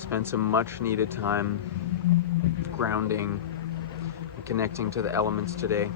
spent some much needed time grounding and connecting to the elements today.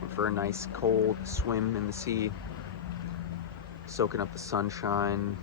Went for a nice cold swim in the sea, soaking up the sunshine,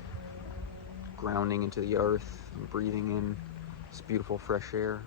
grounding into the earth and breathing in this beautiful fresh air.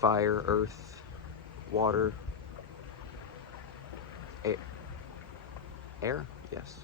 Fire, earth, water, air, yes.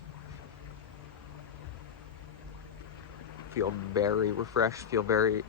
Feel very refreshed, feel very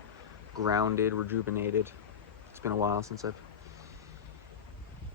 grounded, rejuvenated. It's been a while since I've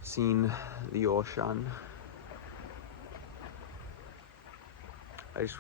seen the ocean. I just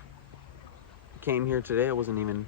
came here today. I wasn't even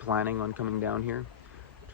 planning on coming down here.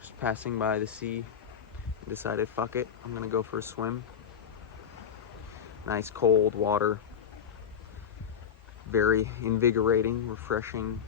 Just passing by the sea and decided, fuck it, I'm gonna go for a swim. Nice cold water. Very invigorating, refreshing.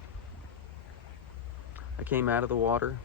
I came out of the water.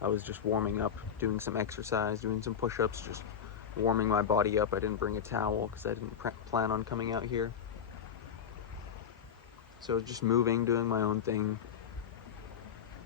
I was just warming up, doing some exercise, doing some push-ups, just warming my body up. I didn't bring a towel because I didn't plan on coming out here. So just moving, doing my own thing,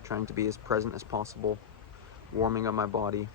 trying to be as present as possible, warming up my body.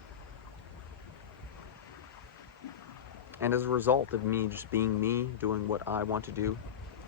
And as a result of me just being me, doing what I want to do,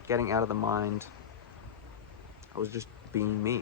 getting out of the mind, I was just being me.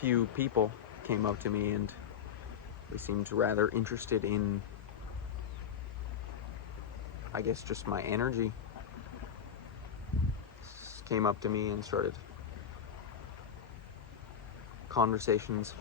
Few people came up to me and they seemed rather interested in, I guess, just my energy. Came up to me and started conversations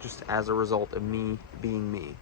just as a result of me being me,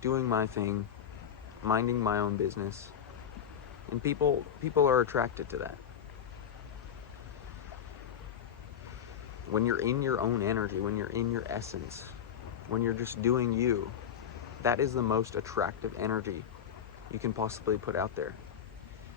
doing my thing, minding my own business. And people are attracted to that. When you're in your own energy, when you're in your essence, when you're just doing you, that is the most attractive energy you can possibly put out there.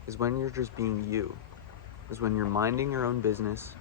Is when you're just being you. Is when you're minding your own business.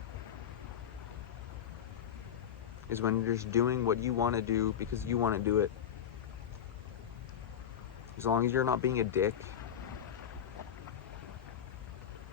Is when you're just doing what you want to do because you want to do it. As long as you're not being a dick.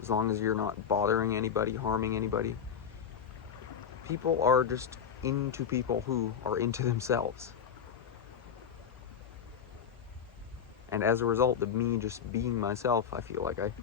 As long as you're not bothering anybody, harming anybody. People are just into people who are into themselves. And as a result of me just being myself, I feel like I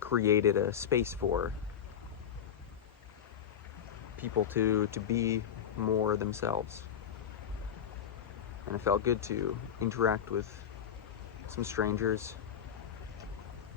created a space for people to be more themselves. And it felt good to interact with some strangers,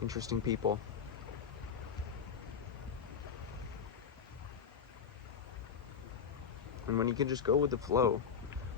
interesting people. And when you can just go with the flow,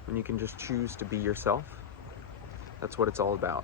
when you can just choose to be yourself, that's what it's all about.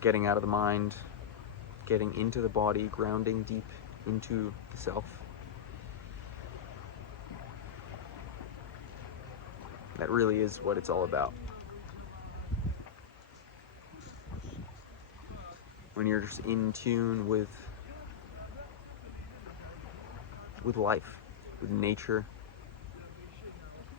Getting out of the mind, getting into the body, grounding deep into the self. That really is what it's all about. When you're just in tune with life, with nature.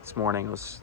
This morning I was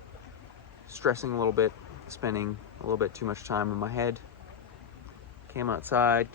stressing a little bit, spending a little bit too much time in my head. Came outside,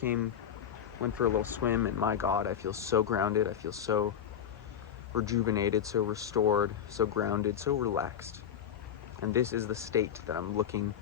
went for a little swim, and my God, I feel so grounded. I feel so rejuvenated, so restored, so grounded, so relaxed. And this is the state that I'm looking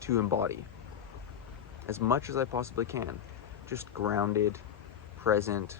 to embody as much as I possibly can. Just grounded, present,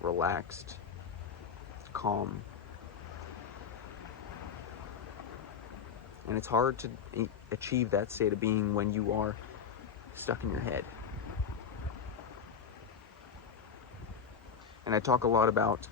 relaxed, calm. And it's hard to achieve that state of being when you are stuck in your head. And I talk a lot about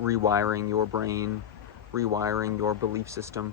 rewiring your brain, rewiring your belief system.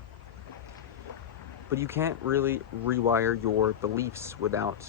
But you can't really rewire your beliefs without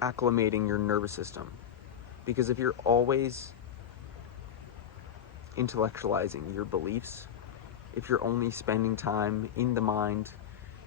acclimating your nervous system. Because if you're always intellectualizing your beliefs, if you're only spending time in the mind,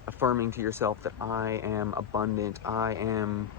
affirming to yourself that I am abundant, I am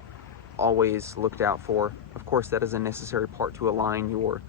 always looked out for, of course that is a necessary part to align your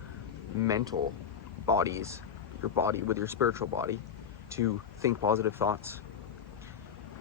mental bodies, your body with your spiritual body, to think positive thoughts.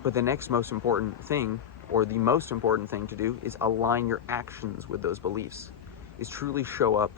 But the next most important thing, or the most important thing to do, is align your actions with those beliefs, is truly show up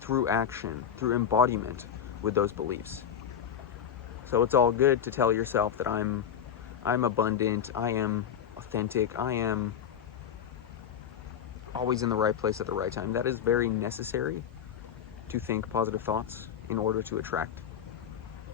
through action, through embodiment with those beliefs. So it's all good to tell yourself that I'm abundant, I am authentic, I am always in the right place at the right time. That is very necessary to think positive thoughts in order to attract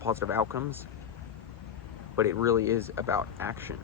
positive outcomes. But it really is about action.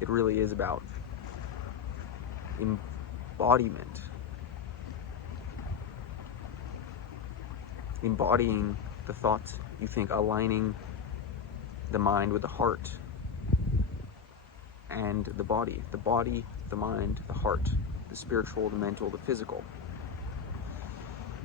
It really is about embodiment. Embodying the thoughts you think, aligning the mind with the heart and the body. The body, the mind, the heart, the spiritual, the mental, the physical.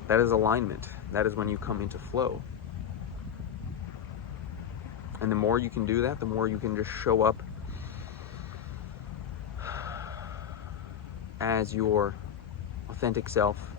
That is alignment. That is when you come into flow. And the more you can do that, the more you can just show up as your authentic self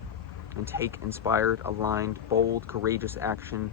and take inspired, aligned, bold, courageous action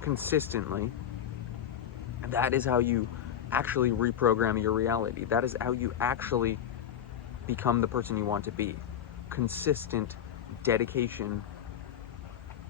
consistently. And that is how you actually reprogram your reality. That is how you actually become the person you want to be. Consistent dedication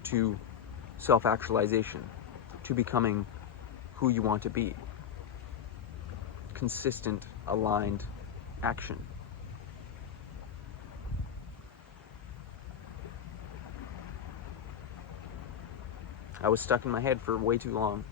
to self-actualization, to becoming who you want to be. Consistent, aligned action. I was stuck in my head for way too long.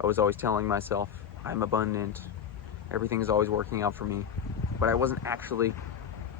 I was always telling myself, I'm abundant, everything is always working out for me, but I wasn't actually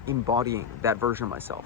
embodying that version of myself.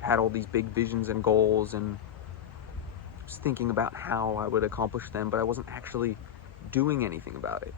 I had all these big visions and goals and was thinking about how I would accomplish them, but I wasn't actually doing anything about it.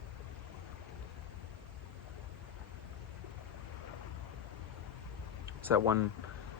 It's that one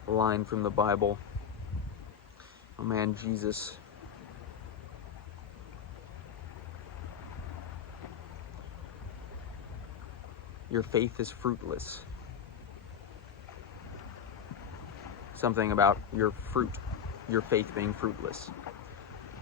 line from the Bible. Oh man, Jesus. Your faith is fruitless. Something about your faith being fruitless.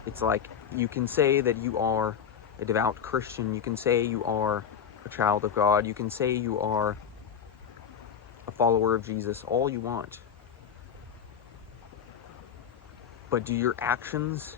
It's like you can say that you are a devout Christian, you can say you are a child of God, you can say you are a follower of Jesus, all you want. But do your actions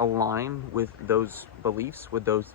align with those beliefs, with those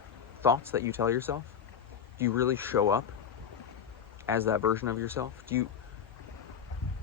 thoughts that you tell yourself? Do you really show up as that version of yourself? Do you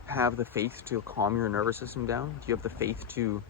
have the faith to calm your nervous system down? Do you have the faith to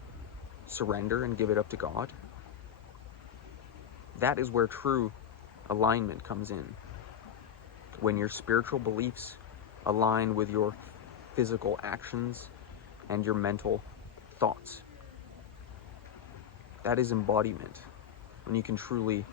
surrender and give it up to God? That is where true alignment comes in. When your spiritual beliefs align with your physical actions and your mental thoughts. That is embodiment. When you can truly,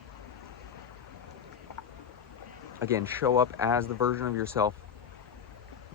again, show up as the version of yourself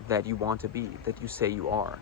that you want to be, that you say you are.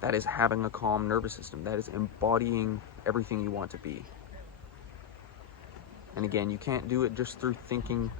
That is having a calm nervous system. That is embodying everything you want to be. And again, you can't do it just through thinking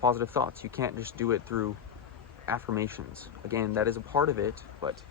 positive thoughts. You can't just do it through affirmations. Again, that is a part of it, but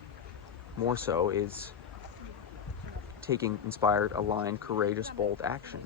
more so is taking inspired, aligned, courageous, bold action.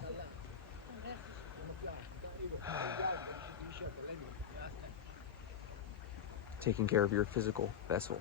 Taking care of your physical vessel.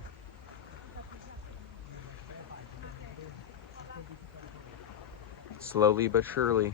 Slowly but surely,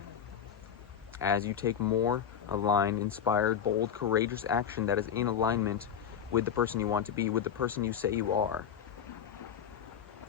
as you take more aligned, inspired, bold, courageous action that is in alignment with the person you want to be, with the person you say you are,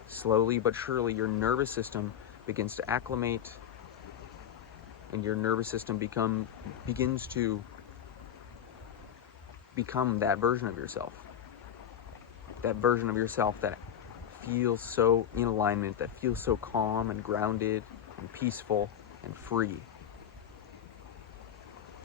slowly but surely your nervous system begins to acclimate, and your nervous system begins to become that version of yourself. That version of yourself that feels so in alignment, that feels so calm and grounded and peaceful and free.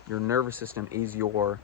Your nervous system is your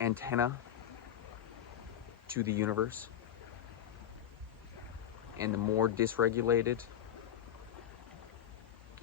antenna to the universe. And the more dysregulated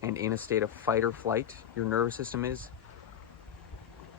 and in a state of fight or flight, your nervous system is,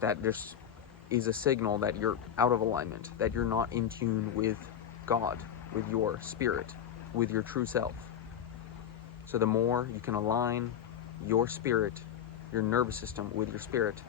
that just is a signal that you're out of alignment, that you're not in tune with God, with your spirit, with your true self. So the more you can align your spirit, your nervous system with your spirit,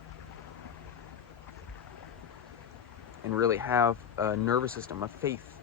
and really have a nervous system of faith,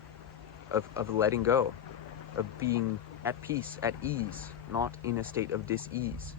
of letting go, of being at peace, at ease, not in a state of dis-ease.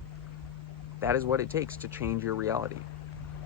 That is what it takes to change your reality.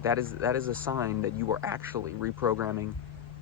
That is a sign that you are actually reprogramming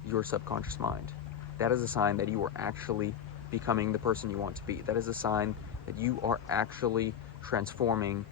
your subconscious mind. That is a sign that you are actually becoming the person you want to be. That is a sign that you are actually transforming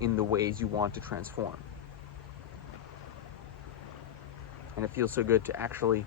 in the ways you want to transform. And it feels so good to actually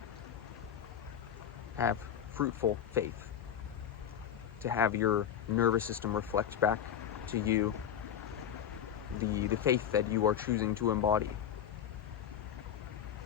have fruitful faith, to have your nervous system reflect back to you the faith that you are choosing to embody,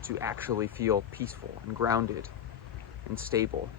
to actually feel peaceful and grounded and stable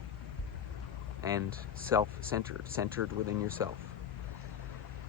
and self-centered, centered within yourself,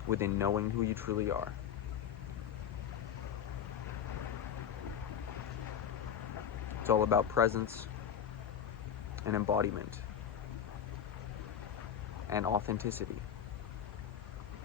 within knowing who you truly are. It's all about presence and embodiment and authenticity.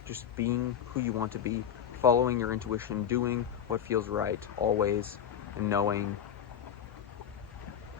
Just being who you want to be, following your intuition, doing what feels right always, and knowing,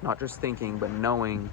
not just thinking, but knowing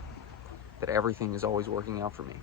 that everything is always working out for me,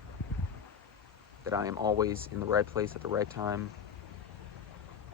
that I am always in the right place at the right time,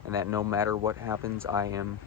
and that no matter what happens, I am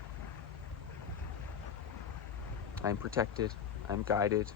protected, I'm guided.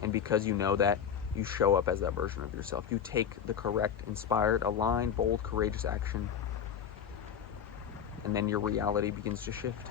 And because you know that, you show up as that version of yourself. You take the correct, inspired, aligned, bold, courageous action, and then your reality begins to shift.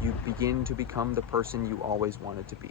You begin to become the person you always wanted to be.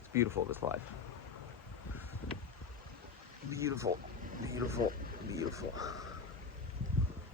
It's beautiful, this life. Beautiful, beautiful, beautiful.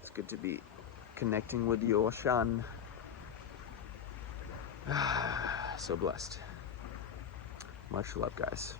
It's good to be connecting with the ocean. So blessed. Much love, guys.